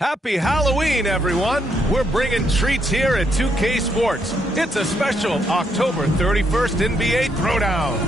Happy Halloween, everyone! We're bringing treats here at 2K Sports. It's a special October 31st NBA Throwdown.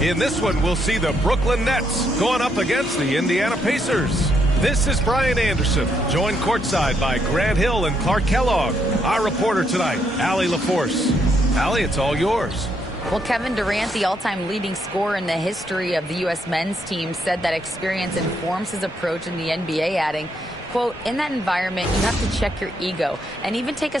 In this one, we'll see the Brooklyn Nets going up against the Indiana Pacers. This is Brian Anderson, joined courtside by Grant Hill and Clark Kellogg. Our reporter tonight, Allie LaForce. Allie, it's all yours. Well, Kevin Durant, the all-time leading scorer in the history of the U.S. men's team, said that experience informs his approach in the NBA, adding, quote, in that environment, you have to check your ego and even take a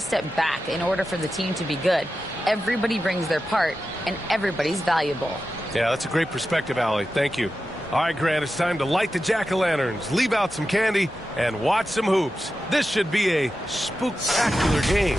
step back in order for the team to be good. Everybody brings their part, and everybody's valuable. Yeah, that's a great perspective, Allie. Thank you. All right, Grant, it's time to light the jack-o'-lanterns, leave out some candy, and watch some hoops. This should be a spooktacular game.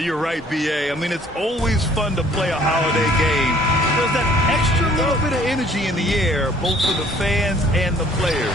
You're right, B.A. I mean, it's always fun to play a holiday game. There's that extra little bit of energy in the air, both for the fans and the players.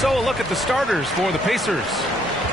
So a look at the starters for the Pacers.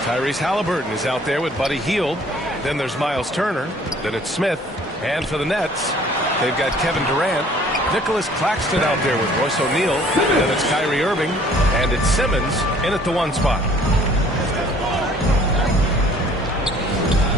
Tyrese Halliburton is out there with Buddy Hield. Then there's Miles Turner. Then it's Smith. And for the Nets, they've got Kevin Durant. Nicholas Claxton out there with Royce O'Neal. And then it's Kyrie Irving. And it's Simmons in at the one spot.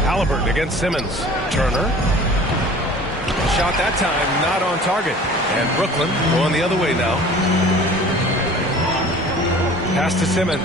Halliburton against Simmons. Turner. Shot that time, not on target. And Brooklyn going the other way now. Pass to Simmons.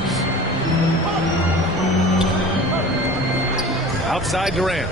Outside Durant.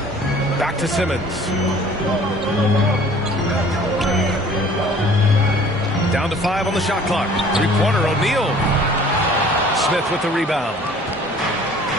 Back to Simmons. Down to 5 on the shot clock. Three-pointer, O'Neal. Smith with the rebound.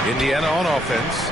Indiana on offense.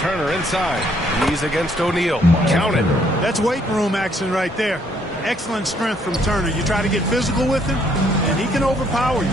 Turner inside. He's against O'Neal. Count it. That's weight room action right there. Excellent strength from Turner. You try to get physical with him, and he can overpower you.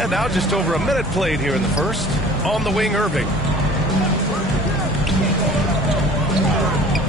And now just over a minute played here in the first. On the wing, Irving.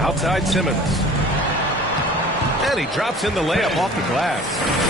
Outside Simmons. And he drops in the layup off the glass.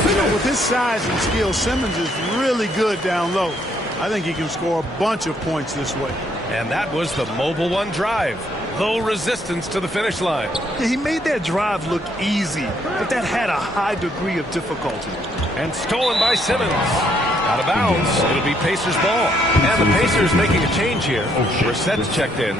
You know, with his size and skill, Simmons is really good down low. I think he can score a bunch of points this way. And that was the Mobile One drive. Low resistance to the finish line. Yeah, he made that drive look easy, but that had a high degree of difficulty. And stolen by Simmons. Out of bounds. It'll be Pacers ball. And the Pacers making a change here. Brissett's checked in.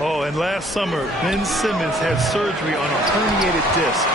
Oh, and last summer, Ben Simmons had surgery on a herniated disc.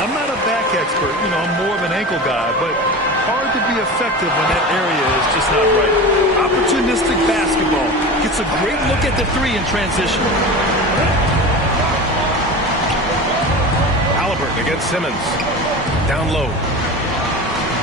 I'm not a back expert, you know, I'm more of an ankle guy, but hard to be effective when that area is just not right. Opportunistic basketball. Gets a great look at the three in transition. Halliburton against Simmons. Down low.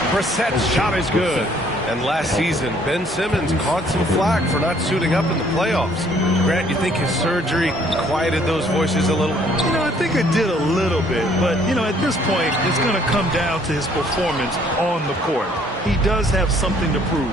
Brissett's shot is good. And last season, Ben Simmons caught some flack for not suiting up in the playoffs. Grant, you think his surgery quieted those voices a little? You know, I think it did a little bit. But, you know, at this point, it's going to come down to his performance on the court. He does have something to prove.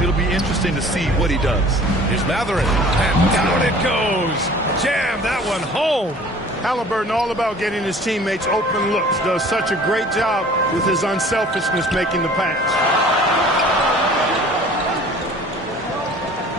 It'll be interesting to see what he does. Here's Matherin. And down it goes. Jam that one home. Halliburton all about getting his teammates open looks. Does such a great job with his unselfishness making the pass.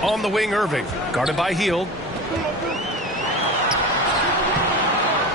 On the wing, Irving. Guarded by Hield.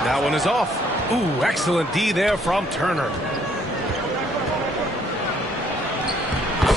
That one is off. Ooh, excellent D there from Turner.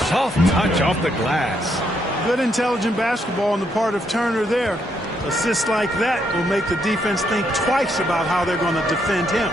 Soft touch off the glass. Good intelligent basketball on the part of Turner there. Assists like that will make the defense think twice about how they're going to defend him.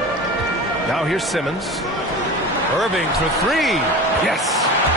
Now here's Simmons. Irving for three. Yes.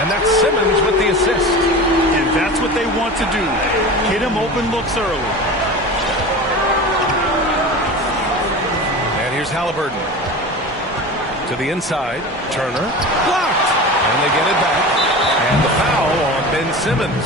And that's Simmons with the assist. And that's what they want to do. Get him open looks early. And here's Halliburton. To the inside. Turner. Blocked. And they get it back. And the foul on Ben Simmons.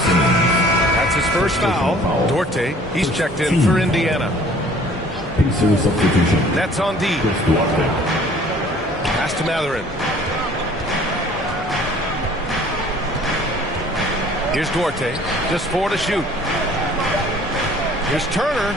That's That's his first foul. Duarte, he's checked in for Indiana. Pacers substitution. Nets on D. Pass to Matherin. Here's Duarte, just 4 to shoot. Here's Turner.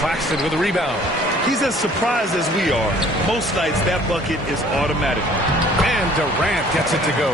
Claxton with a rebound. He's as surprised as we are. Most nights, that bucket is automatic. And Durant gets it to go.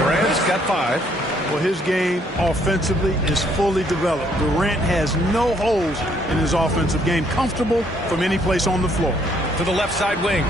Durant's got 5. Well, his game offensively is fully developed. Durant has no holes in his offensive game. Comfortable from any place on the floor. To the left side wing.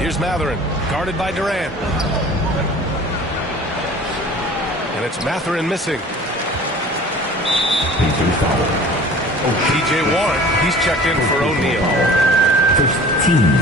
Here's Matherin, guarded by Durant. And it's Matherin missing. T.J. Warren, he's checked in for O'Neal.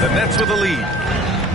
The Nets with the lead.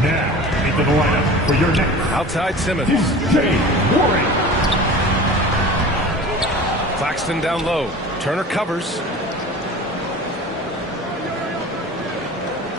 Now, into the lineup for your next. Outside Simmons. T.J. Warren. Claxton down low. Turner covers.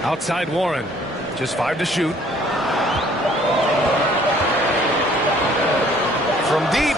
Outside Warren. Just 5 to shoot. From deep.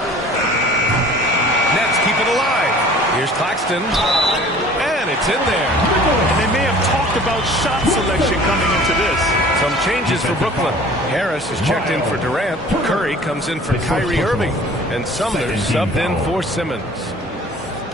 Nets keep it alive. Here's Claxton. And it's in there. And they may have talked about shot selection coming into this. Some changes for Brooklyn. Harris is checked in for Durant. Curry comes in for Kyrie Irving. And Sumner subbed in for Simmons.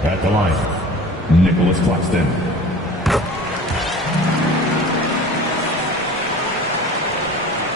At the line, Nicholas Claxton.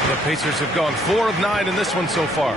The Pacers have gone 4 of 9 in this one so far.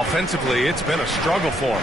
Offensively, it's been a struggle for them.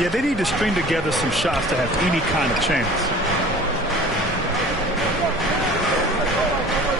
Yeah, they need to string together some shots to have any kind of chance.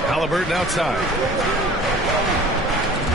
Halliburton outside.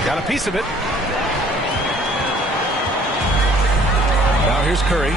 Got a piece of it. Now here's Curry.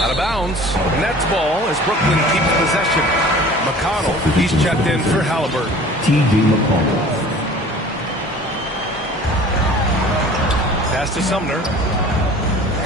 Out of bounds. Nets ball as Brooklyn keeps possession. McConnell, he's checked in for Halliburton. T.J. McConnell. Pass to Sumner.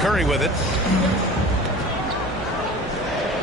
Curry with it.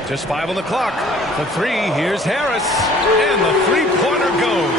Just 5 on the clock. The 3, here's Harris. And the three-pointer goes.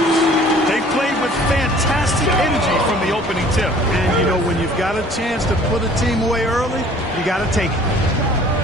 They played with fantastic energy from the opening tip. And, you know, when you've got a chance to put a team away early, you got to take it.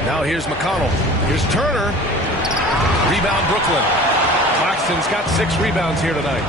Now here's McConnell. Here's Turner. Rebound Brooklyn. Claxton's got 6 rebounds here tonight.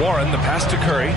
Warren, the pass to Curry.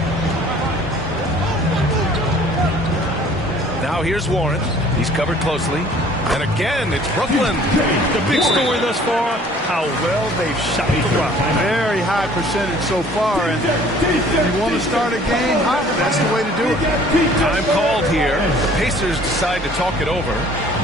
Now here's Warren. He's covered closely. And again, it's Brooklyn. The big story thus far, how well they've shot the rock. Very high percentage so far. And if you want to start a game hot, that's the way to do it. Time called here. The Pacers decide to talk it over.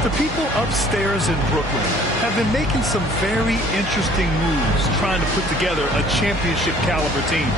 The people upstairs in Brooklyn have been making some very interesting moves trying to put together a championship caliber team.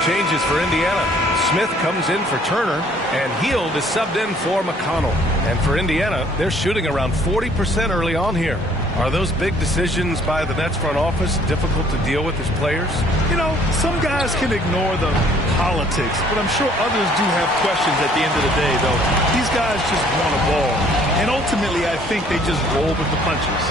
Changes for Indiana. Smith comes in for Turner, and Hield is subbed in for McConnell. And for Indiana, they're shooting around 40% early on here. Are those big decisions by the Nets front office difficult to deal with as players? You know, some guys can ignore the politics, but I'm sure others do have questions at the end of the day, though. These guys just want a ball. And ultimately, I think they just roll with the punches.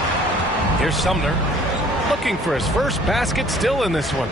Here's Sumner, looking for his first basket, still in this one.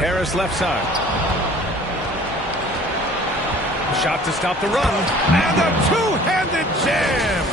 Harris left side. Shot to stop the run. And a two-handed jam.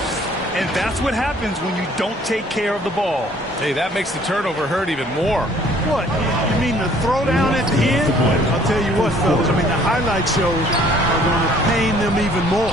And that's what happens when you don't take care of the ball. Hey, that makes the turnover hurt even more. What? You mean the throwdown at the end? I'll tell you what, fellas. I mean, the highlight shows are going to pain them even more.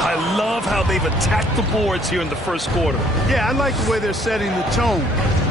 I love how they've attacked the boards here in the first quarter. Yeah, I like the way they're setting the tone.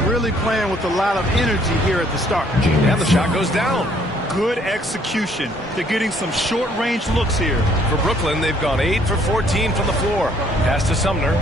Really playing with a lot of energy here at the start. And the shot goes down. Good execution. They're getting some short-range looks here. For Brooklyn, they've gone 8 for 14 from the floor. Pass to Sumner.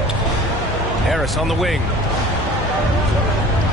Harris on the wing.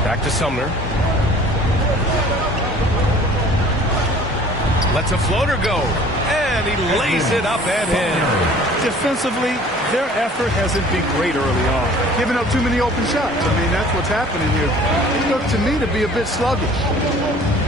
Back to Sumner. Lets a floater go. And he lays it up and in. Defensively, their effort hasn't been great early on. Giving up too many open shots. I mean, that's what's happening here. It looked to me to be a bit sluggish.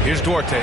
Here's Duarte.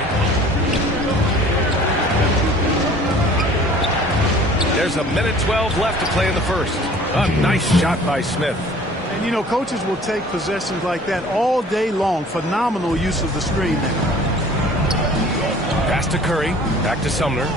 There's a minute 12 left to play in the first. A nice shot by Smith. And, you know, coaches will take possessions like that all day long. Phenomenal use of the screen there. Pass to Curry. Back to Sumner.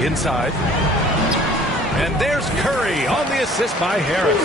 Inside. And there's Curry on the assist by Harris.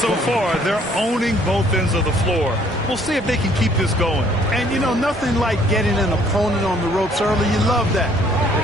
So far, they're owning both ends of the floor. We'll see if they can keep this going. And, you know, nothing like getting an opponent on the ropes early. You love that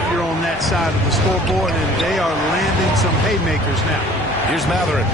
if you're on that side of the scoreboard, and they are landing some haymakers now. Here's Matherin.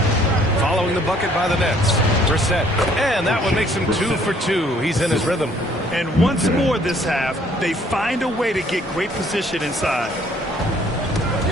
Following the bucket by the Nets. Brissett. And that one makes him 2 for 2. He's in his rhythm. And once more this half, they find a way to get great position inside.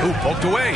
Ooh, poked away.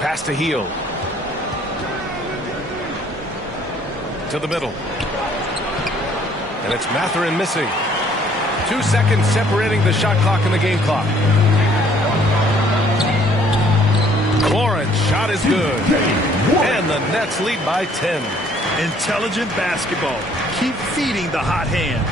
Pass to Heel. To the middle. And it's Matherin missing. 2 seconds separating the shot clock and the game clock. Lawrence shot is good. And the Nets lead by 10. Intelligent basketball. Keep feeding the hot hand.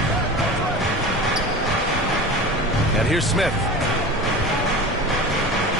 And here's Smith.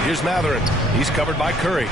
Here's Matherin. He's covered by Curry.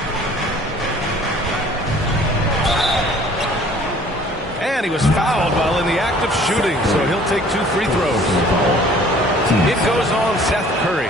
And he was fouled while in the act of shooting, so he'll take 2 free throws. It goes on Seth Curry.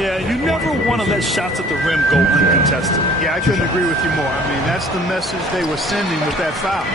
Yeah, you never want to let shots at the rim go uncontested. Yeah, I couldn't agree with you more. I mean, that's the message they were sending with that foul.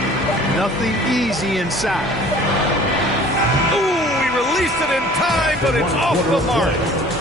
Nothing easy inside. Ooh, he released it in time, but it's off the mark.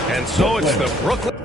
And so it's the Brooklyn.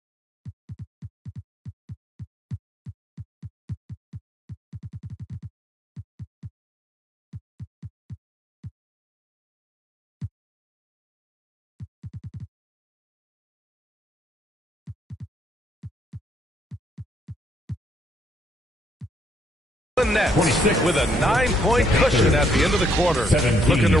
Nets with a 9-point cushion at the end of the quarter. 17. Looking to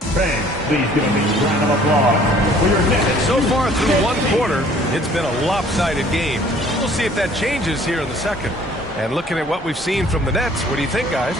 Fans, please give them a round of applause for your Nets. So far through one quarter, it's been a lopsided game. We'll see if that changes here in the second. And looking at what we've seen from the Nets, what do you think, guys?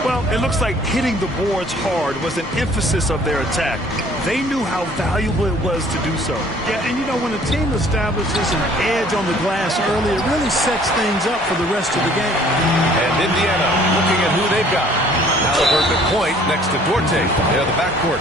Well, it looks like hitting the boards hard was an emphasis of their attack. They knew how valuable it was to do so. Yeah, and you know, when a team establishes an edge on the glass early, it really sets things up for the rest of the game. And Indiana looking at who they've got. Halliburton at point next to Duarte. They're the backcourt.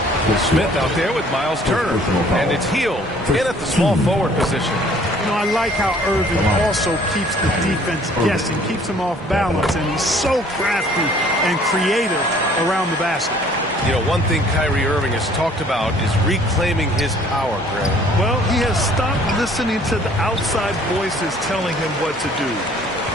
Smith out there with Miles Turner. And it's Heel in at the small forward position. You know, I like how Irving also keeps the defense guessing, keeps them off balance, and he's so crafty and creative around the basket. You know, one thing Kyrie Irving has talked about is reclaiming his power, Greg. Well, he has stopped listening to the outside voices telling him what to do,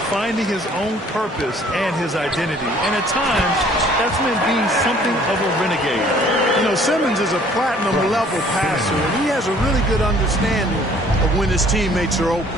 finding his own purpose and his identity. And at times, that's meant being something of a renegade. You know, Simmons is a platinum-level passer, and he has a really good understanding of when his teammates are open.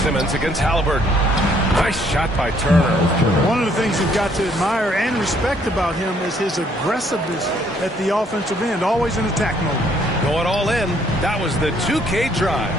Simmons against Halliburton. Nice shot by Turner. One of the things you've got to admire and respect about him is his aggressiveness at the offensive end, always in attack mode. Going all in. That was the 2K drive.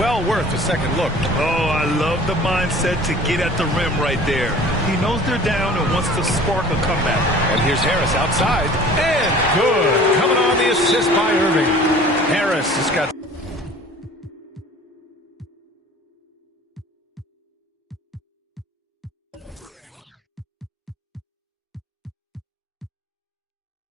Well worth a second look. Oh, I love the mindset to get at the rim right there. He knows they're down and wants to spark a comeback. And here's Harris outside. And good. Coming on the assist by Irving. Harris has got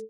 6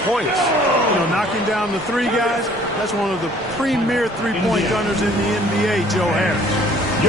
points. You know, knocking down the three guys, that's one of the premier three-point gunners in the NBA, Joe Harris.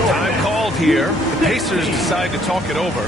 Time called here. The Pacers decide to talk it over.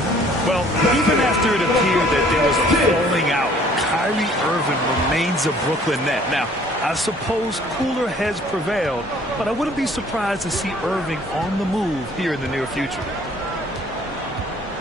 Well, even after it appeared that there was a falling out, Kyrie Irving remains a Brooklyn Net. Now, I suppose cooler heads prevailed, but I wouldn't be surprised to see Irving on the move here in the near future.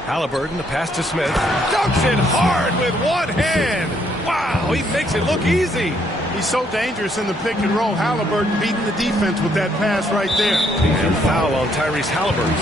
Halliburton, the pass to Smith. Dunks it hard with one hand. Wow, he makes it look easy. He's so dangerous in the pick and roll. Halliburton beating the defense with that pass right there. And foul on Tyrese Halliburton.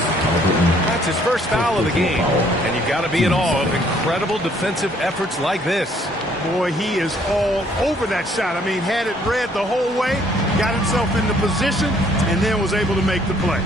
That's his first foul of the game. And you got to be in awe of incredible defensive efforts like this. Boy, he is all over that shot. I mean, had it read the whole way, got himself into position, and then was able to make the play.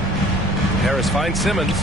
Harris finds Simmons.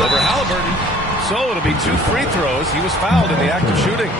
Over Halliburton. So it'll be 2 free throws. He was fouled in the act of shooting.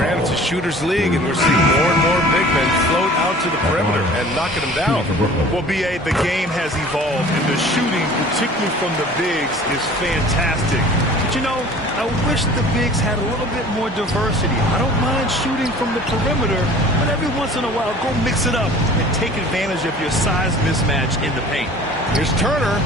Granted, it's a shooter's league, and we're seeing more and more big men float out to the perimeter and knocking them down. Well, B.A., the game has evolved, and the shooting, particularly from the bigs, is fantastic. But, you know, I wish the bigs had a little bit more diversity. I don't mind shooting from the perimeter, but every once in a while, go mix it up and take advantage of your size mismatch in the paint. Here's Turner.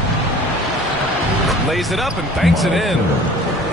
Lays it up and banks it in.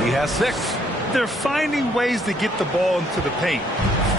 He has 6. They're finding ways to get the ball into the paint.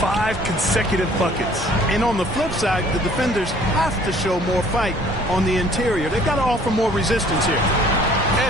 5 consecutive buckets. And on the flip side, the defenders have to show more fight on the interior. They've got to offer more resistance here.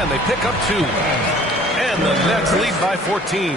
And they pick up 2. And the Nets lead by 14.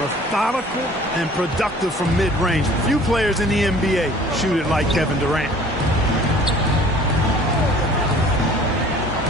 Methodical and productive from mid-range. Few players in the NBA shoot it like Kevin Durant.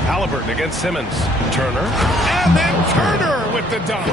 Halliburton against Simmons. Turner. And then Turner with the dunk.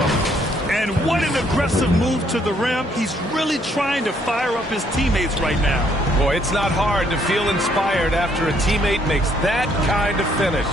And what an aggressive move to the rim. He's really trying to fire up his teammates right now. Boy, it's not hard to feel inspired after a teammate makes that kind of finish.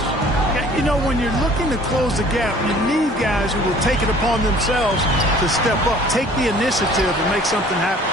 Yeah, you know, when you're looking to close the gap, you need guys who will take it upon themselves to step up, take the initiative, and make something happen.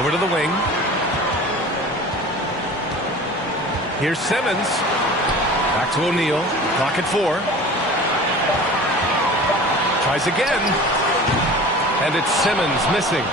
Over to the wing. Here's Simmons. Back to O'Neal. Clock at 4. Tries again. And it's Simmons missing.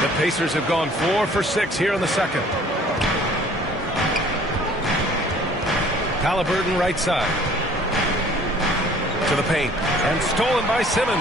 The Pacers have gone 4 for 6 here in the second. Halliburton right side. To the paint. And stolen by Simmons.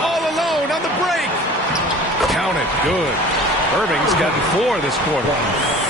All alone on the break. Count it. Good. Irving's gotten 4 this quarter.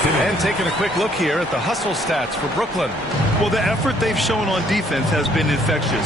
And taking a quick look here at the hustle stats for Brooklyn. Well, the effort they've shown on defense has been infectious.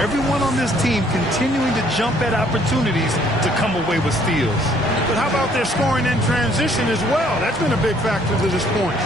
Everyone on this team continuing to jump at opportunities to come away with steals. But how about their scoring in transition as well? That's been a big factor to this point.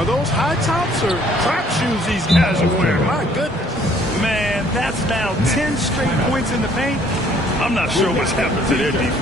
Are those high tops or trap shoes these guys are wearing? My goodness. Man, that's now 10 straight points in the paint. I'm not sure what's happened to their defense.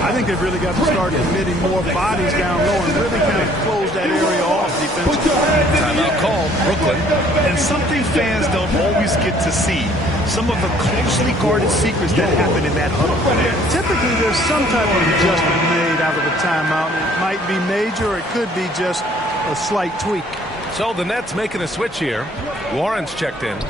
I think they've really got to start committing more bodies down low and really kind of close that area off defensively. Timeout called, Brooklyn. And something fans don't always get to see. Some of the closely guarded secrets that happen in that huddle. Typically, there's some type of adjustment made out of a timeout. It might be major, or it could be just a slight tweak. So the Nets making a switch here. Warren's checked in.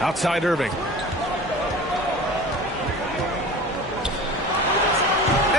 Outside Irving.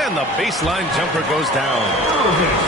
And the baseline jumper goes down.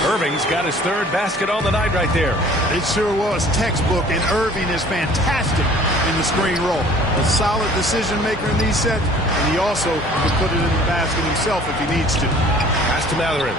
Irving's got his 3rd basket on the night right there. It sure was textbook, and Irving is fantastic in the screen roll. A solid decision maker in these sets, and he also can put it in the basket himself if he needs to. Pass to Matherin.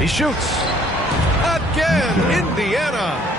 He shoots. Again, Indiana.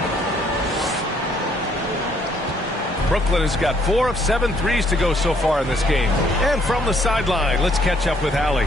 Brooklyn has got 4 of 7 threes to go so far in this game. And from the sideline, let's catch up with Allie.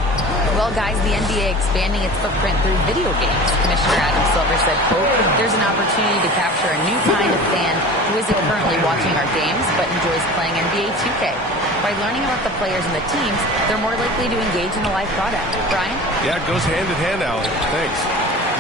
Well, guys, the NBA expanding its footprint through video games. Commissioner Adam Silver said, quote, there's an opportunity to capture a new kind of fan who isn't currently watching our games but enjoys playing NBA 2K. By learning about the players and the teams, they're more likely to engage in the live product. Brian? Yeah, it goes hand in hand, Allie. Thanks.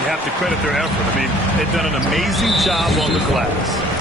You have to credit their effort. I mean, they've done an amazing job on the glass.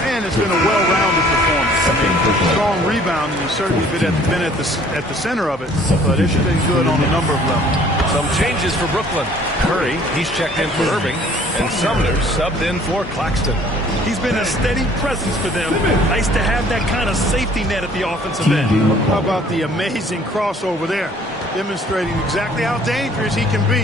And it's been a well-rounded performance. I mean, strong rebound. rebound, and he's certainly been at the center of it, but it's been good on a number of levels. Some changes for Brooklyn. Curry, he's checked in for Irving, and Sumner subbed in for Claxton. He's been a steady presence for them. Nice to have that kind of safety net at the offensive end. How about the amazing crossover there, demonstrating exactly how dangerous he can be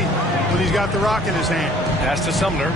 when he's got the rock in his hand. Pass to Sumner.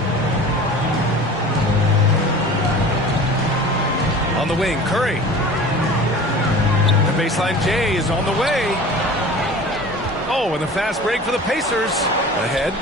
On the wing, Curry. The baseline J is on the way. Oh, and the fast break for the Pacers. Ahead.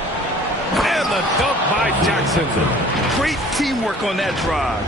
And the dunk by Jackson. Great teamwork on that drive,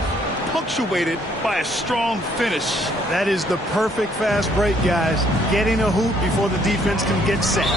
punctuated by a strong finish. That is the perfect fast break, guys. Getting a hoop before the defense can get set.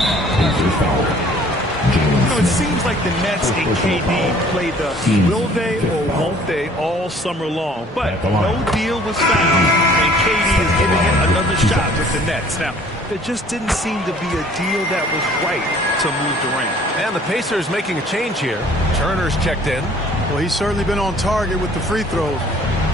You know, it seems like the Nets and KD played the will they or won't they all summer long, but no deal was found, and KD is giving it another shot with the Nets. Now, there just didn't seem to be a deal that was right to move Durant. And the Pacers making a change here. Turner's checked in. Well, he's certainly been on target with the free throws.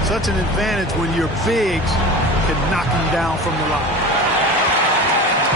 Such an advantage when your bigs can knock him down from the line.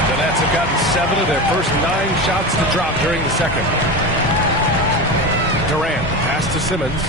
The Nets have gotten 7 of their first 9 shots to drop during the second. Durant, pass to Simmons.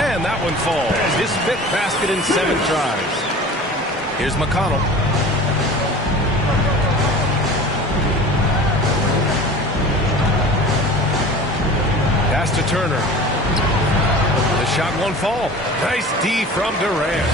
And that one falls. His 5th basket in 7 tries. Here's McConnell. Pass to Turner. The shot won't fall. Nice D from Durant.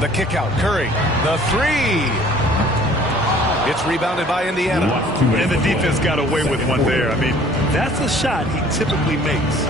The kick out, Curry. The 3. It's rebounded by Indiana. And the defense got away with one there. I mean, that's a shot he typically makes.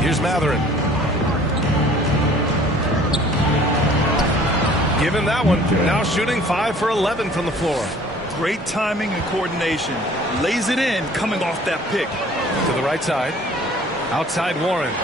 Here's Matherin. Give him that one. Now shooting 5 for 11 from the floor. Great timing and coordination. Lays it in coming off that pick. To the right side. Outside Warren.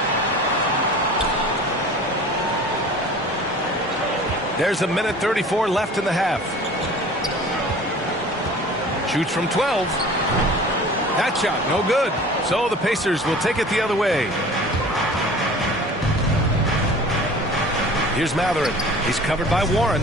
There's 1:34 left in the half. Shoots from 12. That shot, no good. So the Pacers will take it the other way. Here's Matherin. He's covered by Warren.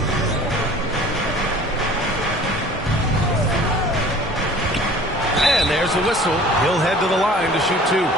And there's a whistle. He'll head to the line to shoot 2.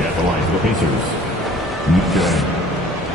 At the line for the Pacers.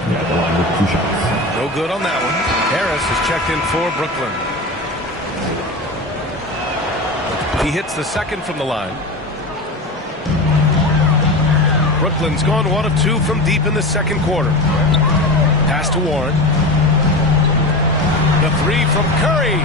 At the line with 2 shots. No good on that one. Harris is checked in for Brooklyn. He hits the second from the line. Brooklyn's gone 1 of 2 from deep in the second quarter. Pass to Warren. The 3 from Curry.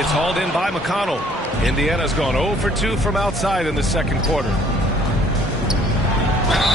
It's hauled in by McConnell. Indiana's gone 0 for 2 from outside in the second quarter.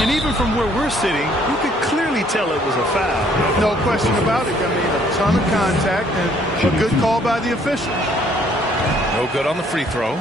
And even from where we're sitting, you could clearly tell it was a foul. No question about it. I mean, a ton of contact and a good call by the official. No good on the free throw.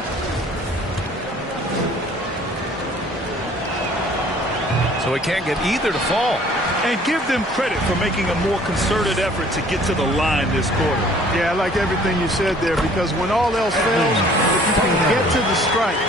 So he can't get either to fall. And give them credit for making a more concerted effort to get to the line this quarter. Yeah, I like everything you said there, because when all else fails, if you can get to the strike,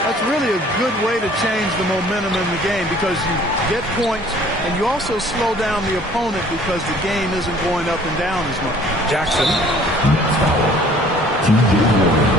that's really a good way to change the momentum in the game, because you get points and you also slow down the opponent because the game isn't going up and down as much. Jackson. Next foul. T.J. Warren.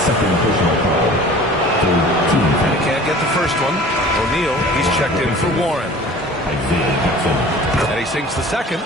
Second personal foul. Third team foul. He can't get the first one. O'Neal, he's checked in for Warren. Isaiah Jackson. And he sinks the second.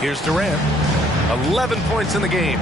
Here's Durant. 11 points in the game.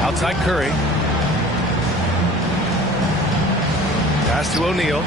Outside Curry. Pass to O'Neal.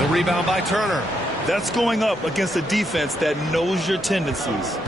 The rebound by Turner. That's going up against a defense that knows your tendencies.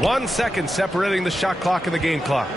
1 second separating the shot clock and the game clock.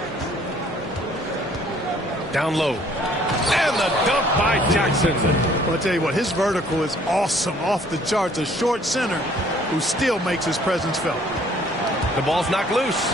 Down low. And the dunk by Jackson. Well, I'll tell you what, his vertical is awesome, off the charts. A short center who still makes his presence felt. The ball's knocked loose.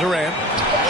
Durant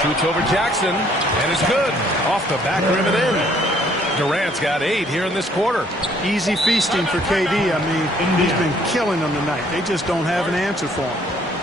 shoots over Jackson, and it's good. Off the back rim and in. Durant's got 8 here in this quarter. Easy feasting for KD. I mean, he's been killing them tonight. They just don't have an answer for him.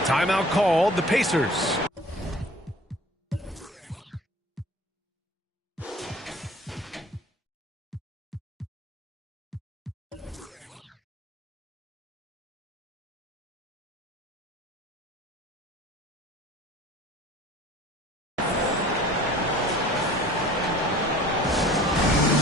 Timeout called, the Pacers.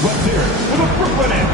Let's hear it for the Brooklyn Nets.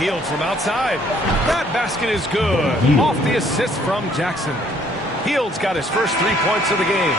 Healed from outside. That basket is good. Off the assist from Jackson. Hield's got his first 3 points of the game.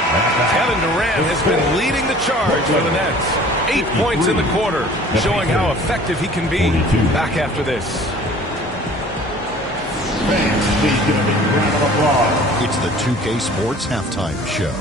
Kevin Durant has been leading the charge for the Nets. 8 points in the quarter, showing how effective he can be. Back after this. Fans, please give a big round of applause. It's the 2K Sports Halftime Show.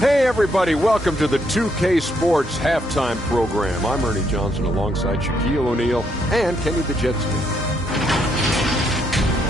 Hey everybody, welcome to the 2K Sports Halftime Program. I'm Ernie Johnson alongside Shaquille O'Neal and Kenny the Jet Smith.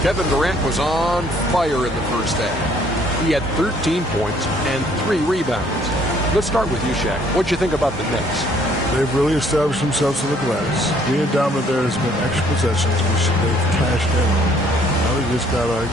Kevin Durant was on fire in the first half. He had 13 points and 3 rebounds. Let's start with you, Shaq. What'd you think about the Nets? They've really established themselves in the glass. Being dominant there has been extra possessions, which they've cashed in on. Now they just got to,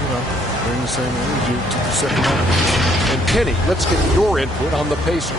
bring the same energy to the second half. And Kenny, let's get your input on the Pacers.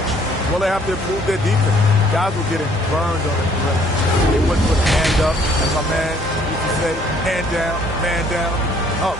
Well, they have to improve their defense. Guys were getting burned on the perimeter. They wouldn't put a hand up, as my man used to say, hand down, man down, up.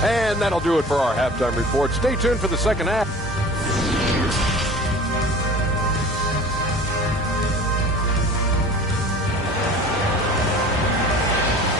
And that'll do it for our halftime report. Stay tuned for the second half.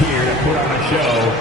Here to put on a show,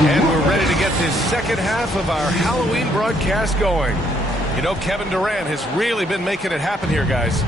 And we're ready to get this second half of our Halloween broadcast going. You know, Kevin Durant has really been making it happen here, guys.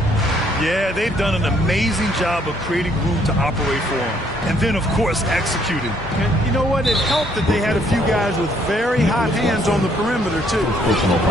Yeah, they've done an amazing job of creating room to operate for him. And then, of course, executing. And you know what? It helped that they had a few guys with very hot hands on the perimeter, too.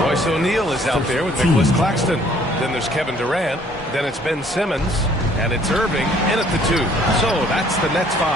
Royce O'Neal is out there with Nicholas Claxton. Then there's Kevin Durant. Then it's Ben Simmons. And it's Irving in at the 2. So that's the Nets 5.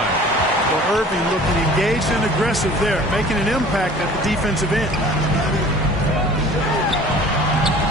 Well, Irving looking engaged and aggressive there, making an impact at the defensive end.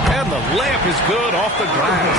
And the layup is good off the glass.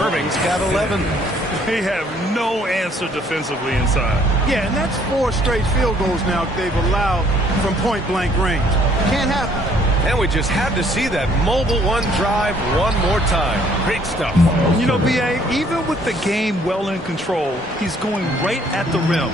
Irving's got 11. They have no answer defensively inside. Yeah, and that's 4 straight field goals now they've allowed from point-blank range. Can't happen. And we just had to see that mobile one drive one more time. Great stuff. You know, B.A., even with the game well in control, he's going right at the rim.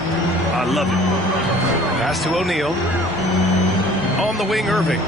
I love it. Pass to O'Neal. On the wing, Irving.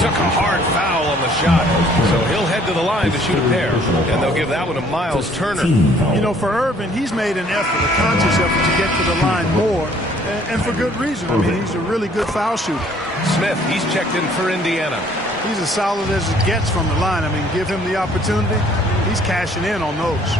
Took a hard foul on the shot, so he'll head to the line to shoot a pair, and they'll give that one to Miles Turner. You know, for Irvin, he's made an effort, a conscious effort to get to the line more, and for good reason. I mean, he's a really good foul shooter. Smith, he's checked in for Indiana. He's as solid as it gets from the line. I mean, give him the opportunity, he's cashing in on those.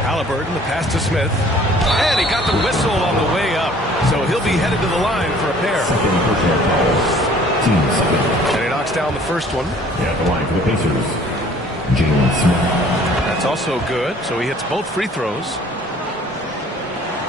Halliburton, the pass to Smith, and he got the whistle on the way up, so he'll be headed to the line for a pair. And he knocks down the first one. Yeah, the line for the Pacers, Jalen Smith. That's also good, so he hits both free throws.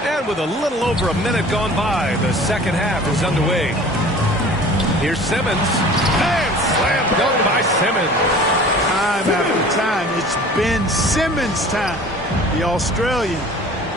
And with a little over a minute gone by, the second half is underway. Here's Simmons, and slam dunk by Simmons. Time after time, it's Ben Simmons' time. The Australian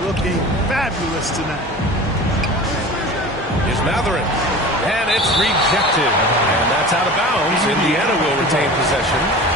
looking fabulous tonight. Here's Matherin, and it's rejected. And that's out of bounds. Indiana will retain possession.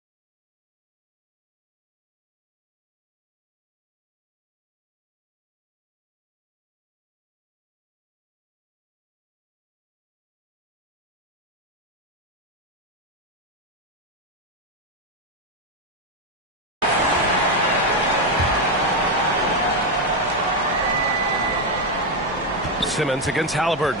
Simmons against Halliburton.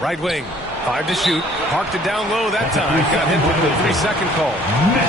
Right wing, 5 to shoot. Parked it down low that time. Got hit with the 3-second call.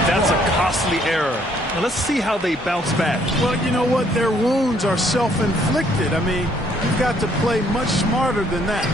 That's a costly error. Now let's see how they bounce back. Well, you know what? Their wounds are self-inflicted. I mean, you've got to play much smarter than that.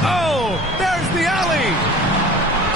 Oh, there's the alley.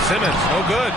Simmons, no good.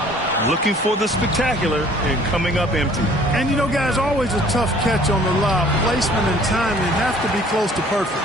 Looking for the spectacular and coming up empty. And, you know, guys, always a tough catch on the lob. Placement and timing have to be close to perfect.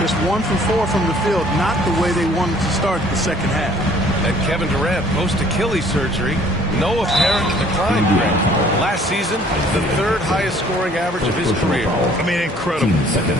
Just 1 from 4 from the field, not the way they wanted to start the second half. And Kevin Durant, post-Achilles surgery, no apparent decline grade. Last season, the 3rd highest scoring average of his career. I mean, incredible.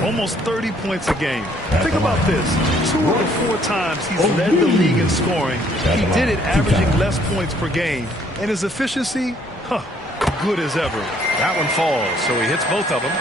Almost 30 points a game. Think about this. 2 of the 4 times he's led the league in scoring, he did it averaging less points per game. And his efficiency, good as ever. That one falls, so he hits both of them.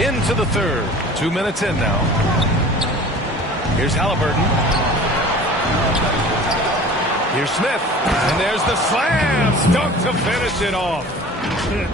Into the 3rd. 2 minutes in now. Here's Halliburton. Here's Smith, and there's the slam dunk to finish it off.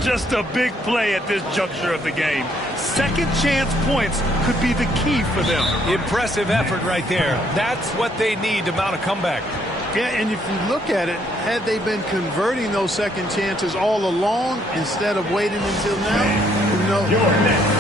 Just a big play at this juncture of the game. Second chance points could be the key for them. Impressive effort right there. That's what they need to mount a comeback. Yeah, and if you look at it, had they been converting those second chances all along instead of waiting until now, who knows?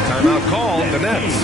Timeout call, the Nets.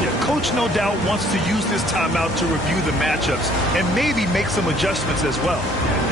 Yeah, Coach no doubt wants to use this timeout to review the matchups and maybe make some adjustments as well.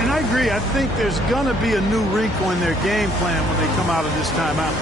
And I agree. I think there's going to be a new wrinkle in their game plan when they come out of this timeout.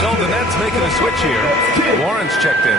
So the Nets making a switch here. Warren's checked in.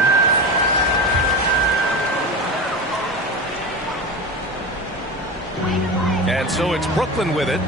And so it's Brooklyn with it.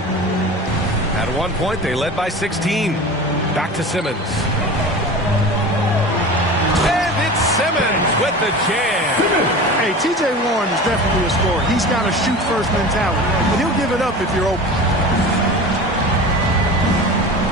At one point, they led by 16. Back to Simmons. And it's Simmons with the jam. Hey, T.J. Warren is definitely a scorer. He's got a shoot-first mentality, but he'll give it up if you're open.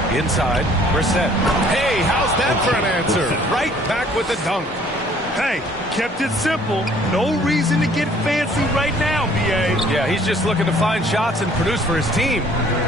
Inside, Brissett. Hey, how's that for an answer? Right back with the dunk. Hey, kept it simple. No reason to get fancy right now, B.A. Yeah, he's just looking to find shots and produce for his team.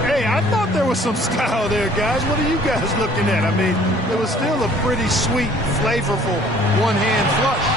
Hey, I thought there was some style there, guys. What are you guys looking at? I mean, it was still a pretty sweet, flavorful one-hand flush.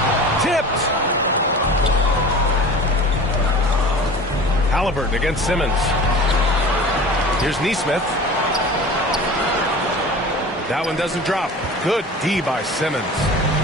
Tipped. Halliburton against Simmons. Here's Nesmith. That one doesn't drop. Good D by Simmons.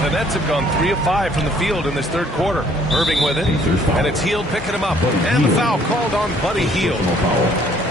The Nets have gone 3 of 5 from the field in this third quarter. Irving with it, and it's Hield picking him up. And the foul called on Buddy Hield.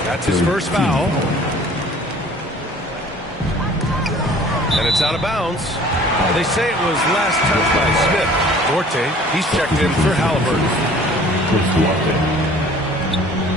That's his first foul. And it's out of bounds. They say it was last touched by Smith. Duarte, he's checked in for Halliburton.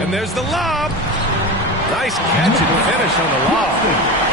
And there's the lob. Nice catch and finish on the lob.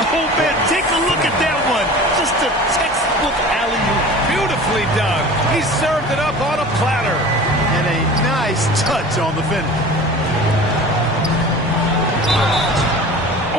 Oh, man, take a look at that one. Just a textbook alley-oop. Beautifully done. He served it up on a platter. And a nice touch on the finish.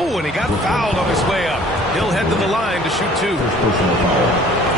Oh, and he got fouled on his way up. He'll head to the line to shoot 2.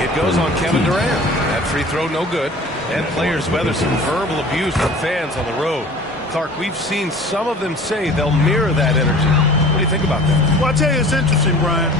It goes on Kevin Durant. That free throw, no good. And players weather some verbal abuse from fans on the road. Clark, we've seen some of them say they'll mirror that energy. What do you think about that? Well, I tell you, it's interesting, Brian.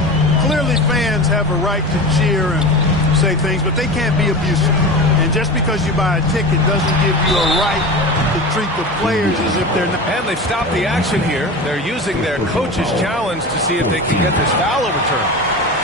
Clearly, fans have a right to cheer and say things, but they can't be abusive. And just because you buy a ticket doesn't give you a right to treat the players as if they're not. And they've stopped the action here. They're using their coach's challenge to see if they can get this foul overturned.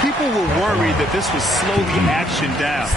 People were worried that this would slow the action down.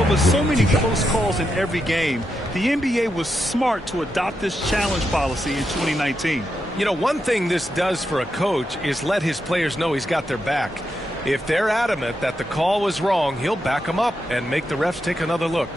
But with so many close calls in every game, the NBA was smart to adopt this challenge policy in 2019. You know, one thing this does for a coach is let his players know he's got their back. If they're adamant that the call was wrong, he'll back them up and make the refs take another look.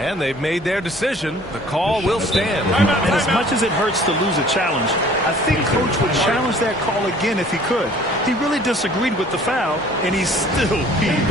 And they've made their decision. The call will stand. And as much as it hurts to lose a challenge, I think Coach would challenge that call again if he could. He really disagreed with the foul, and he's still peeved.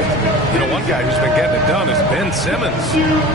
You know, one guy who's been getting it done is Ben Simmons.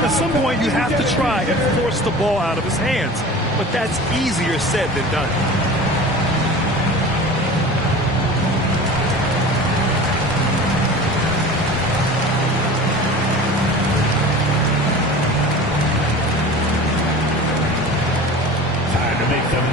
At some point, you have to try and force the ball out of his hands, but that's easier said than done.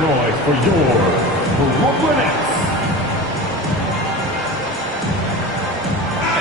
Noise for your Brooklyn Nets.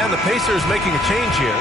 And the Pacers making a change here.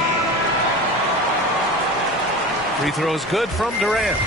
Free throws good from Durant.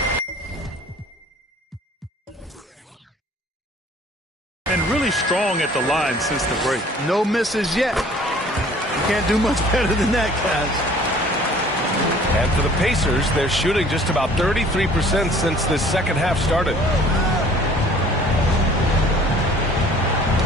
And really strong at the line since the break. No misses yet. You can't do much better than that, guys. And for the Pacers, they're shooting just about 33% since this second half started.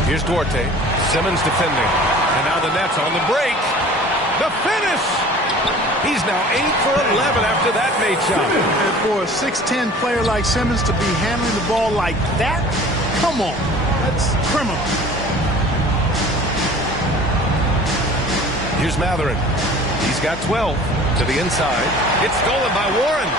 Here's Duarte. Simmons defending. And now the Nets on the break. The finish! He's now 8 for 11 after that made shot. And for a 6'10 player like Simmons to be handling the ball like that? Come on. That's criminal. Here's Matherin. He's got 12 to the inside. It's stolen by Warren.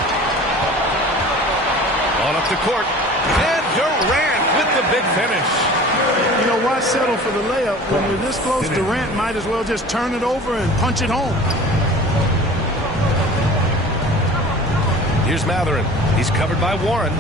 On up the court. And Durant with the big finish. You know, why settle for the layup? When you're this close, Durant might as well just turn it over and punch it home. Here's Matherin. He's covered by Warren.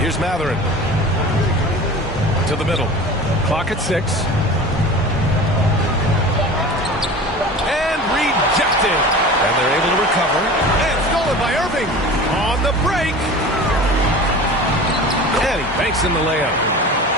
Here's Matherin. To the middle. Clock at 6. And rejected. And they're able to recover. And stolen by Irving. On the break. And he banks in the layup.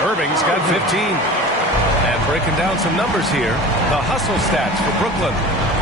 Irving's got 15. And breaking down some numbers here. The hustle stats for Brooklyn.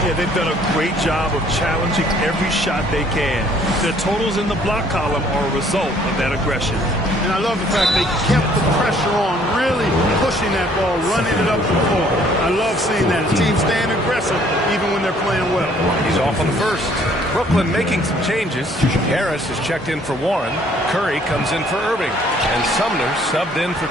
Yeah, they've done a great job of challenging every shot they can. The totals in the block column are a result of that aggression. And I love the fact they kept the pressure on, really pushing that ball, running it up the floor. I love seeing that. The team staying aggressive even when they're playing well. He's off on the first. Brooklyn making some changes. Harris is checked in for Warren. Curry comes in for Irving. And Sumner subbed in for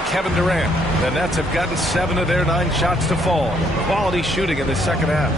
Kevin Durant. The Nets have gotten 7 of their 9 shots to fall. Quality shooting in the second half.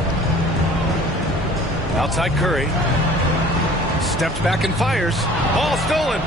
Outside Curry. Steps back and fires. Ball stolen.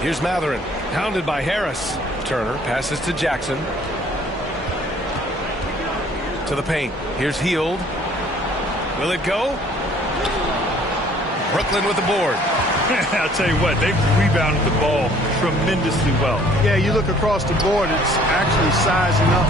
Here's Matherin. Hounded by Harris. Turner passes to Jackson. To the paint. Here's Hield. Will it go? Brooklyn with the board. I'll tell you what, they've rebounded the ball tremendously well. Yeah, you look across the board, it's actually sizing up,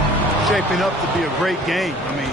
shaping up to be a great game. I mean,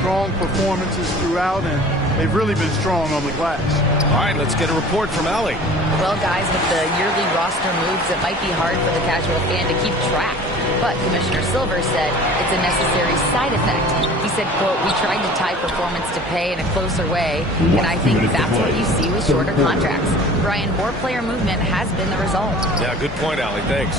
strong performances throughout, and they've really been strong on the glass. All right, let's get a report from Allie. Well, guys, with the yearly roster moves, it might be hard for the casual fan to keep track. But Commissioner Silver said it's a necessary side effect. He said, quote, "We tried to tie performance to pay in a closer way, and I think that's what you see with shorter contracts. Brian, more player movement has been the result." Yeah, good point, Allie. Thanks.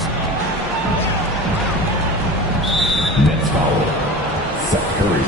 Nets foul. Seth Curry.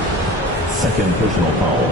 Second personal foul.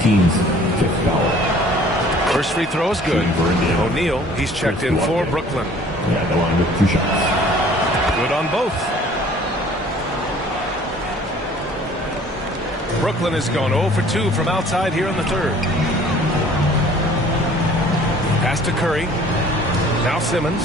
Team's 5th foul. First free throw is good. O'Neal, he's checked in for Brooklyn. Yeah, the line with 2 shots. Good on both. Brooklyn has gone 0 for 2 from outside here in the third. Pass to Curry. Now Simmons.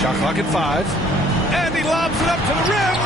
Shot clock at 5. And he lobs it up to the rim.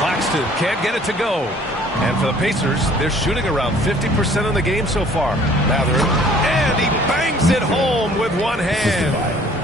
Claxton can't get it to go. And for the Pacers, they're shooting around 50% of the game so far. Matherin. And he bangs it home with one hand.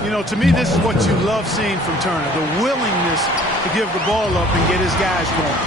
You know, to me, this is what you love seeing from Turner, the willingness to give the ball up and get his guys going.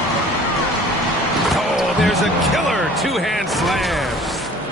Oh, there's a killer 2-hand slam.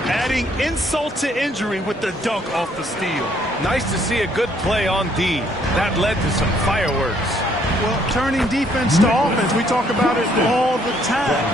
Adding insult to injury with the dunk off the steal. Nice to see a good play on D. That led to some fireworks. Well, turning defense to offense, we talk about it all the time.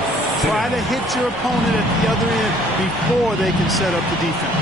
Try to hit your opponent at the other end before they can set up the defense.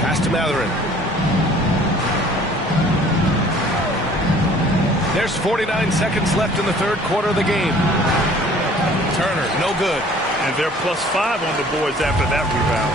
Pass to Matherin. There's 49 seconds left in the third quarter of the game. Turner, no good. And they're +5 on the boards after that rebound.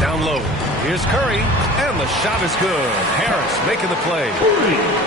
Down low. Here's Curry, and the shot is good. Harris making the play.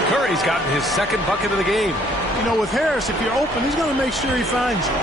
Curry's gotten his second bucket of the game. You know, with Harris, if you're open, he's going to make sure he finds you.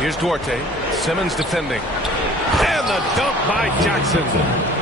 Here's Duarte. Simmons defending. And the dunk by Jackson.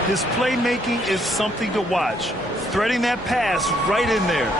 His playmaking is something to watch. Threading that pass right in there.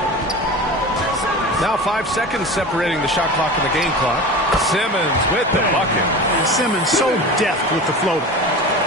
Now 5 seconds separating the shot clock and the game clock. Simmons with the bucket. And Simmons so deft with the floater.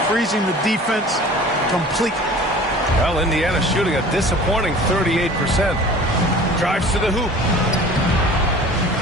Freezing the defense completely. Well, Indiana shooting a disappointing 38%. Drives to the hoop.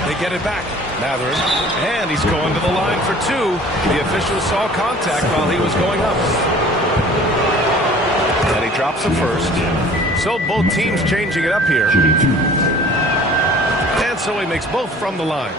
They get it back. Matherin. And he's going to the line for two. The official saw contact while he was going up. And he drops the first. So both teams changing it up here. And so he makes both from the line.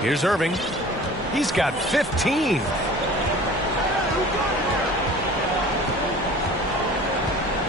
Here's Irving. He's got 15.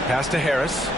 Pass to Harris.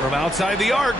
From outside the arc.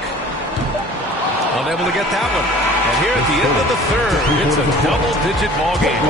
Unable to get that one. And here at the end of the third, it's a double-digit ball game.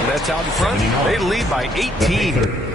And that's out in front. They lead by 18.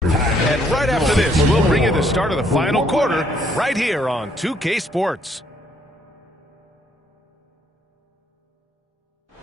And right after this, we'll bring you the start of the final quarter right here on 2K Sports.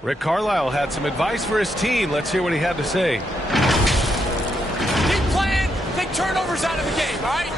Rick Carlisle had some advice for his team. Let's hear what he had to say. Keep playing. Take turnovers out of the game, all right?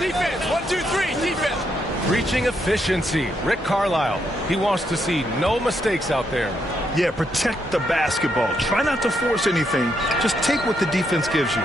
Defense. 1, 2, 3. Defense. Preaching efficiency. Rick Carlisle. He wants to see no mistakes out there. Yeah, protect the basketball. Try not to force anything. Just take what the defense gives you.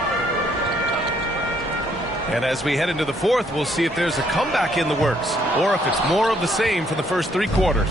And as we head into the fourth, we'll see if there's a comeback in the works or if it's more of the same for the first 3 quarters.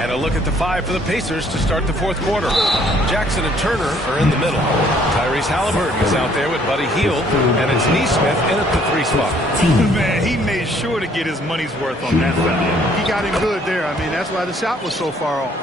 And a look at the 5 for the Pacers to start the fourth quarter. Jackson and Turner are in the middle. Tyrese Halliburton is out there with Buddy Hield, and it's Neesmith in at the 3 spot. Man, he made sure to get his money's worth on that foul. He got him good there. I mean, that's why the shot was so far off.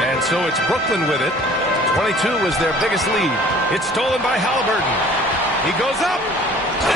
And so it's Brooklyn with it. 22 was their biggest lead. It's stolen by Halliburton. He goes up,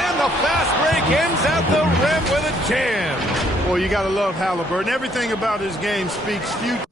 and the fast break ends at the rim with a jam. Well, you got to love Halliburton. Everything about his game speaks future.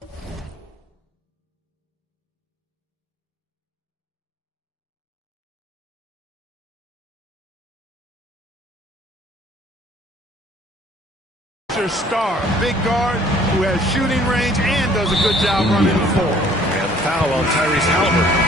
Star, big guard who has shooting range and does a good job running the floor. And the foul on Tyrese Halliburton.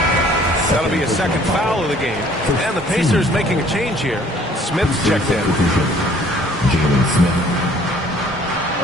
That'll be a second foul of the game. And the Pacers making a change here. Smith's checked in.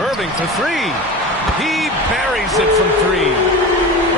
Irving for 3. He buries it from 3.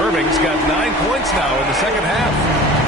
Irving's got 9 points now in the second half.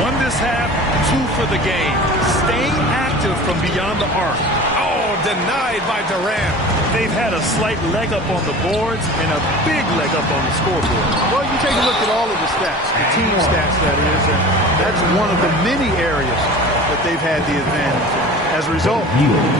1 this half, 2 for the game. Staying active from beyond the arc. Oh, denied by Durant. They've had a slight leg up on the boards and a big leg up on the scoreboard. Well, you take a look at all of the stats, the team stats, that is, and that's one of the many areas that they've had the advantage. As a result,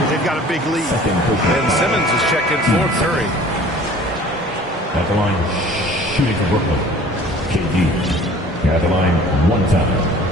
they've got a big lead. And Simmons is checked in for Curry. At the line, shooting for Brooklyn. KD. At the line, 1 time.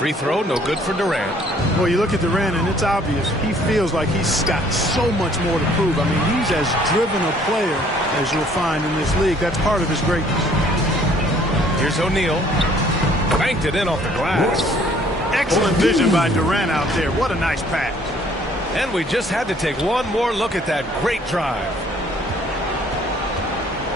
Free throw, no good for Durant. Well, you look at Durant, and it's obvious. He feels like he's got so much more to prove. I mean, he's as driven a player as you'll find in this league. That's part of his greatness. Here's O'Neal. Banked it in off the glass. Excellent vision by Durant out there. What a nice pass. And we just had to take one more look at that great drive.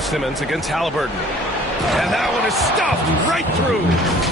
Simmons against Halliburton. And that one is stuffed right through.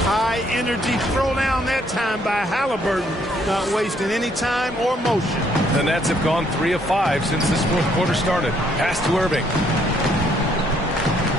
High energy throwdown that time by Halliburton, not wasting any time or motion. The Nets have gone 3 of 5 since this fourth quarter started. Pass to Irving.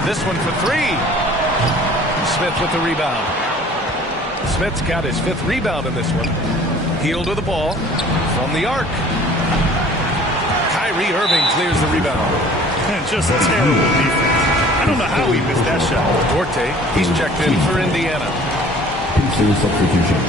This one for 3. Smith with the rebound. Smith's got his 5th rebound in this one. Hield with the ball from the arc. Kyrie Irving clears the rebound. And just terrible defense. I don't know how he missed that shot. Duarte, he's checked in for Indiana. Substitution.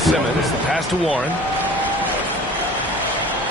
Simmons, the pass to Warren.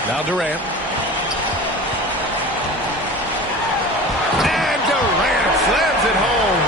Now Durant. And Durant slams it home.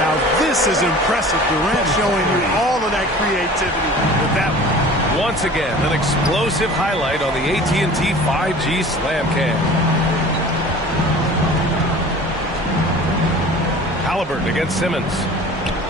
Now this is impressive. Durant showing you all of that creativity with that one. Once again, an explosive highlight on the AT&T 5G Slam Cam. Halliburton against Simmons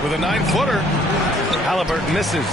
with a 9-footer. Halliburton misses.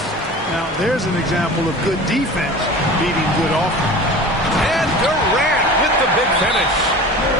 Now there's an example of good defense beating good offense. And Durant with the big finish.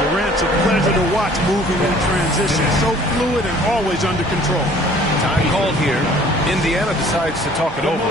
Durant's a pleasure to watch moving in transition. So fluid and always under control. Time called here. Indiana decides to talk it over.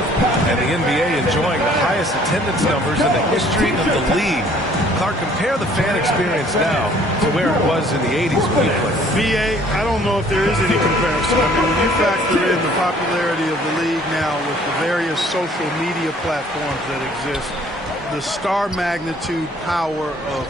And the NBA enjoying the highest attendance numbers in the history of the league. Clark, compare the fan experience now to where it was in the 80s when we played. VA, I don't know if there is any comparison. I mean, when you factor in the popularity of the league now with the various social media platforms that exist, the star magnitude power of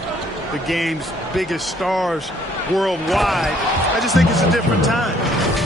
the game's biggest stars worldwide, I just think it's a different time.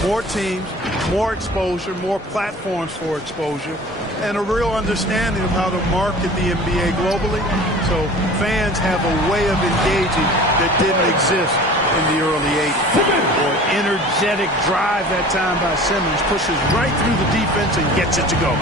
More teams, more exposure, more platforms for exposure, and a real understanding of how to market the NBA globally. So fans have a way of engaging that didn't exist in the early 80s. Or energetic drive that time by Simmons, pushes right through the defense and gets it to go.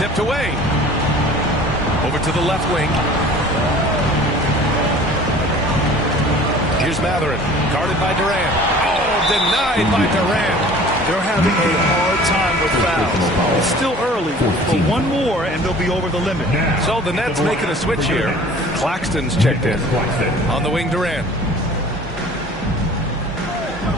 Tipped away. Over to the left wing. Here's Matherin, guarded by Durant. Oh, denied by Durant. They're having a hard time with fouls. It's still early, but one more and they'll be over the limit. So the Nets making a switch here. Claxton's checked in. On the wing, Durant.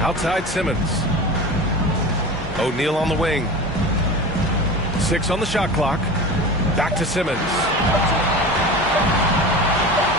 Outside Simmons. O'Neal on the wing. 6 on the shot clock. Back to Simmons.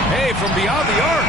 Hey, from beyond the arc.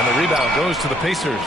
And the rebound goes to the Pacers.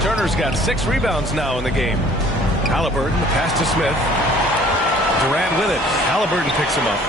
Turner's got 6 rebounds now in the game. Halliburton, the pass to Smith. Durant with it. Halliburton picks him up.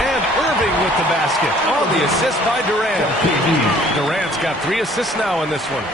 And Irving with the basket. On the assist by Durant. Durant's got 3 assists now in this one.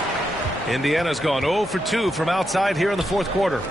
Indiana's gone 0 for 2 from outside here in the fourth quarter.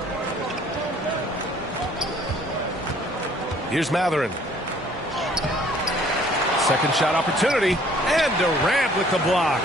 Here's Matherin. Second shot opportunity. And Durant with the block.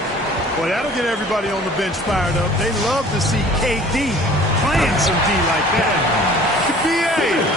Boy, that'll get everybody on the bench fired up. They love to see KD playing some D like that.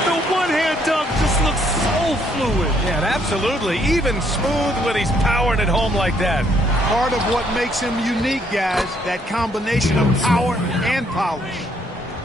The one-hand dunk just looks so fluid. Yeah, and absolutely. Even smooth when he's powering it home like that. Part of what makes him unique, guys, that combination of power and polish.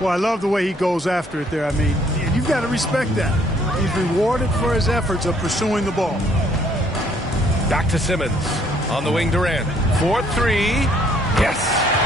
Well, I love the way he goes after it there. I mean, you've got to respect that. He's rewarded for his efforts of pursuing the ball. Back to Simmons. On the wing, Durant. 4-3. Yes.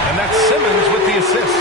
And that's Simmons with the assist.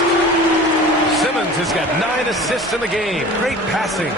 Simmons has got 9 assists in the game. Great passing.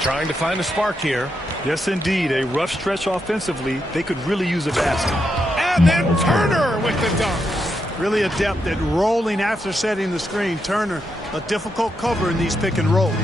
Trying to find a spark here. Yes, indeed. A rough stretch offensively. They could really use a basket. And then Turner with the dunk. Really adept at rolling after setting the screen. Turner, a difficult cover in these pick and rolls.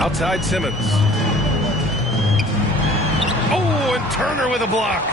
Outside Simmons. Oh, and Turner with a block.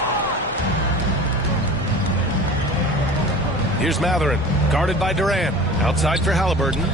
Here's Matherin, guarded by Durant. Outside for Halliburton.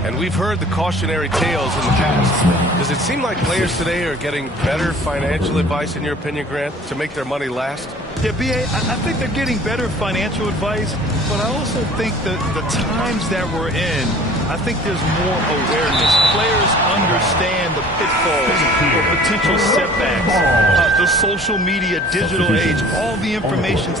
And we've heard the cautionary tales in the past. Does it seem like players today are getting better financial advice, in your opinion, Grant, to make their money last? Yeah, B.A., I think they're getting better financial advice, but I also think that the times that we're in, I think there's more awareness. Players understand the pitfalls or potential setbacks, the social media, digital age, all the information's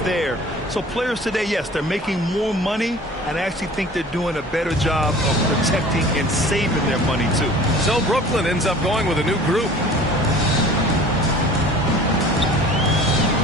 there. So players today, yes, they're making more money, and I actually think they're doing a better job of protecting and saving their money, too. So Brooklyn ends up going with a new group.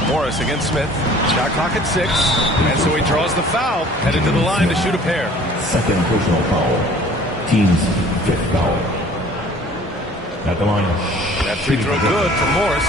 Morris against Smith. Shot clock at 6. And so he draws the foul. Headed to the line to shoot a pair. Second personal foul. Team's 5th foul. At the line. That free throw good for Morris.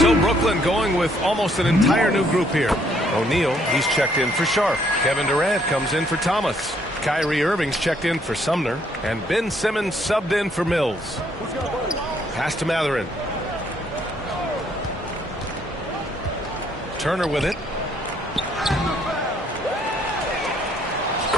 So Brooklyn going with almost an entire new group here. O'Neal, he's checked in for Sharp. Kevin Durant comes in for Thomas. Kyrie Irving's checked in for Sumner. And Ben Simmons subbed in for Mills. Pass to Matherin. Turner with it.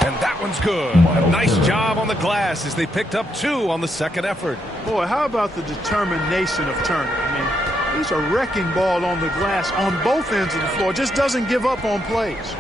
And that one's good. A nice job on the glass as they picked up 2 on the second effort. Boy, how about the determination of Turner? I mean, he's a wrecking ball on the glass on both ends of the floor. Just doesn't give up on plays.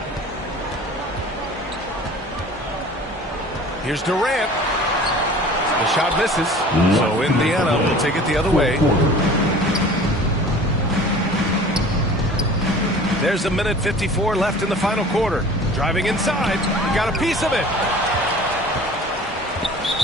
Here's Durant. The shot misses. So Indiana will take it the other way. There's a minute 54 left in the final quarter. Driving inside. Got a piece of it.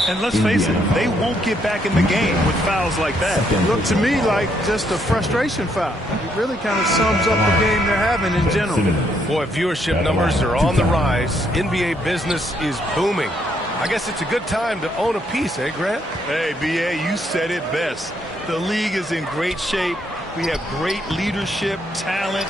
And let's face it, they won't get back in the game with fouls like that. Looked to me like just a frustration foul. It really kind of sums up the game they're having in general. Boy, viewership numbers are on the rise. NBA business is booming. I guess it's a good time to own a piece, eh, Grant? Hey, B.A., you said it best. The league is in great shape. We have great leadership, talent.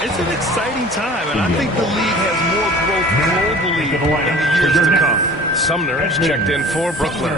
It's an exciting time, and I think the league has more growth globally in the years to come. Sumner is checked in for Brooklyn.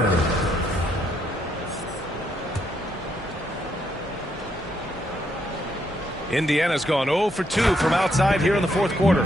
Indiana's gone 0 for 2 from outside here in the fourth quarter.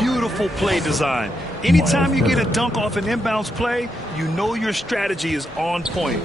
Beautiful play design. Anytime you get a dunk off an inbounds play, you know your strategy is on point.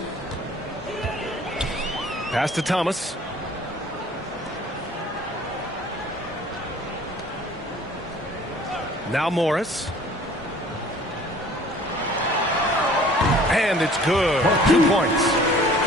Pass to Thomas. Now Morris. And it's good. 2 points.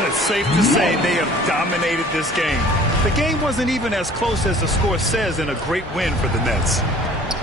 It's safe to say they have dominated this game. The game wasn't even as close as the score says in a great win for the Nets.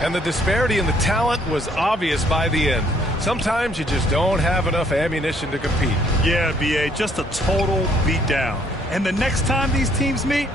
And the disparity in the talent was obvious by the end. Sometimes you just don't have enough ammunition to compete. Yeah, B.A., just a total beatdown. And the next time these teams meet,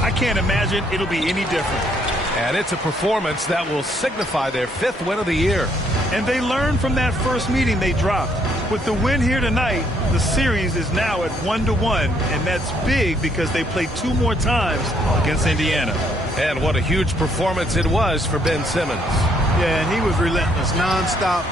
I can't imagine it'll be any different. And it's a performance that will signify their 5th win of the year. And they learned from that first meeting they dropped. With the win here tonight, the series is now at 1-1, and that's big because they played 2 more times against Indiana. And what a huge performance it was for Ben Simmons. Yeah, and he was relentless, nonstop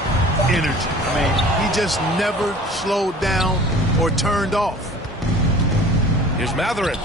energy. I mean, he just never slowed down or turned off. Here's Matherin.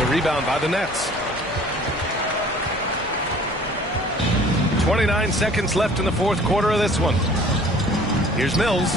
The rebound by the Nets. 29 seconds left in the fourth quarter of this one. Here's Mills.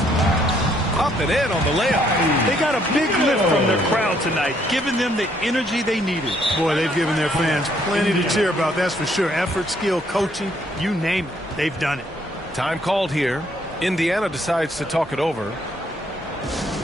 Up and in on the layup. They got a big lift from their crowd tonight, giving them the energy they needed. Boy, they've given their fans plenty to cheer about, that's for sure. Effort, skill, coaching, you name it. They've done it. Time called here. Indiana decides to talk it over.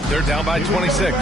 They're down by 26.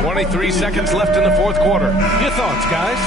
23 seconds left in the fourth quarter. Your thoughts, guys?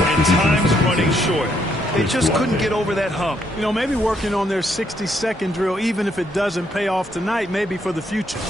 And time's running short. They just couldn't get over that hump. You know, maybe working on their 60-second drill, even if it doesn't pay off tonight, maybe for the future.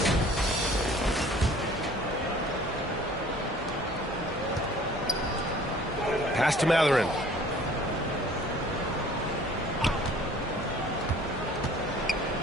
Pass to Matherin.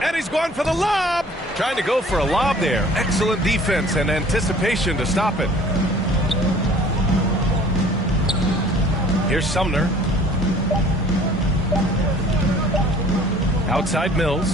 And he's going for the lob. Trying to go for a lob there. Excellent defense and anticipation to stop it. Here's Sumner. Outside Mills.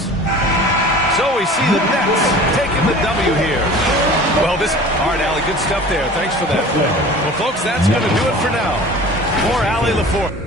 So we see the Nets taking the W here. Well, all right, Allie, good stuff there. Thanks for that. Well, folks, that's going to do it for now. For Allie LaForte.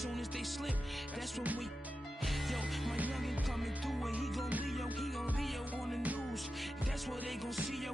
soon as they slip, that's when we. Yo, my youngin' coming through and he gon' Leo on the news. That's what they gon' see, yo.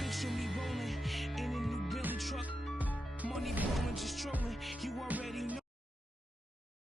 Picture me rolling in a new Billy truck. Money blowing, just trolling. You already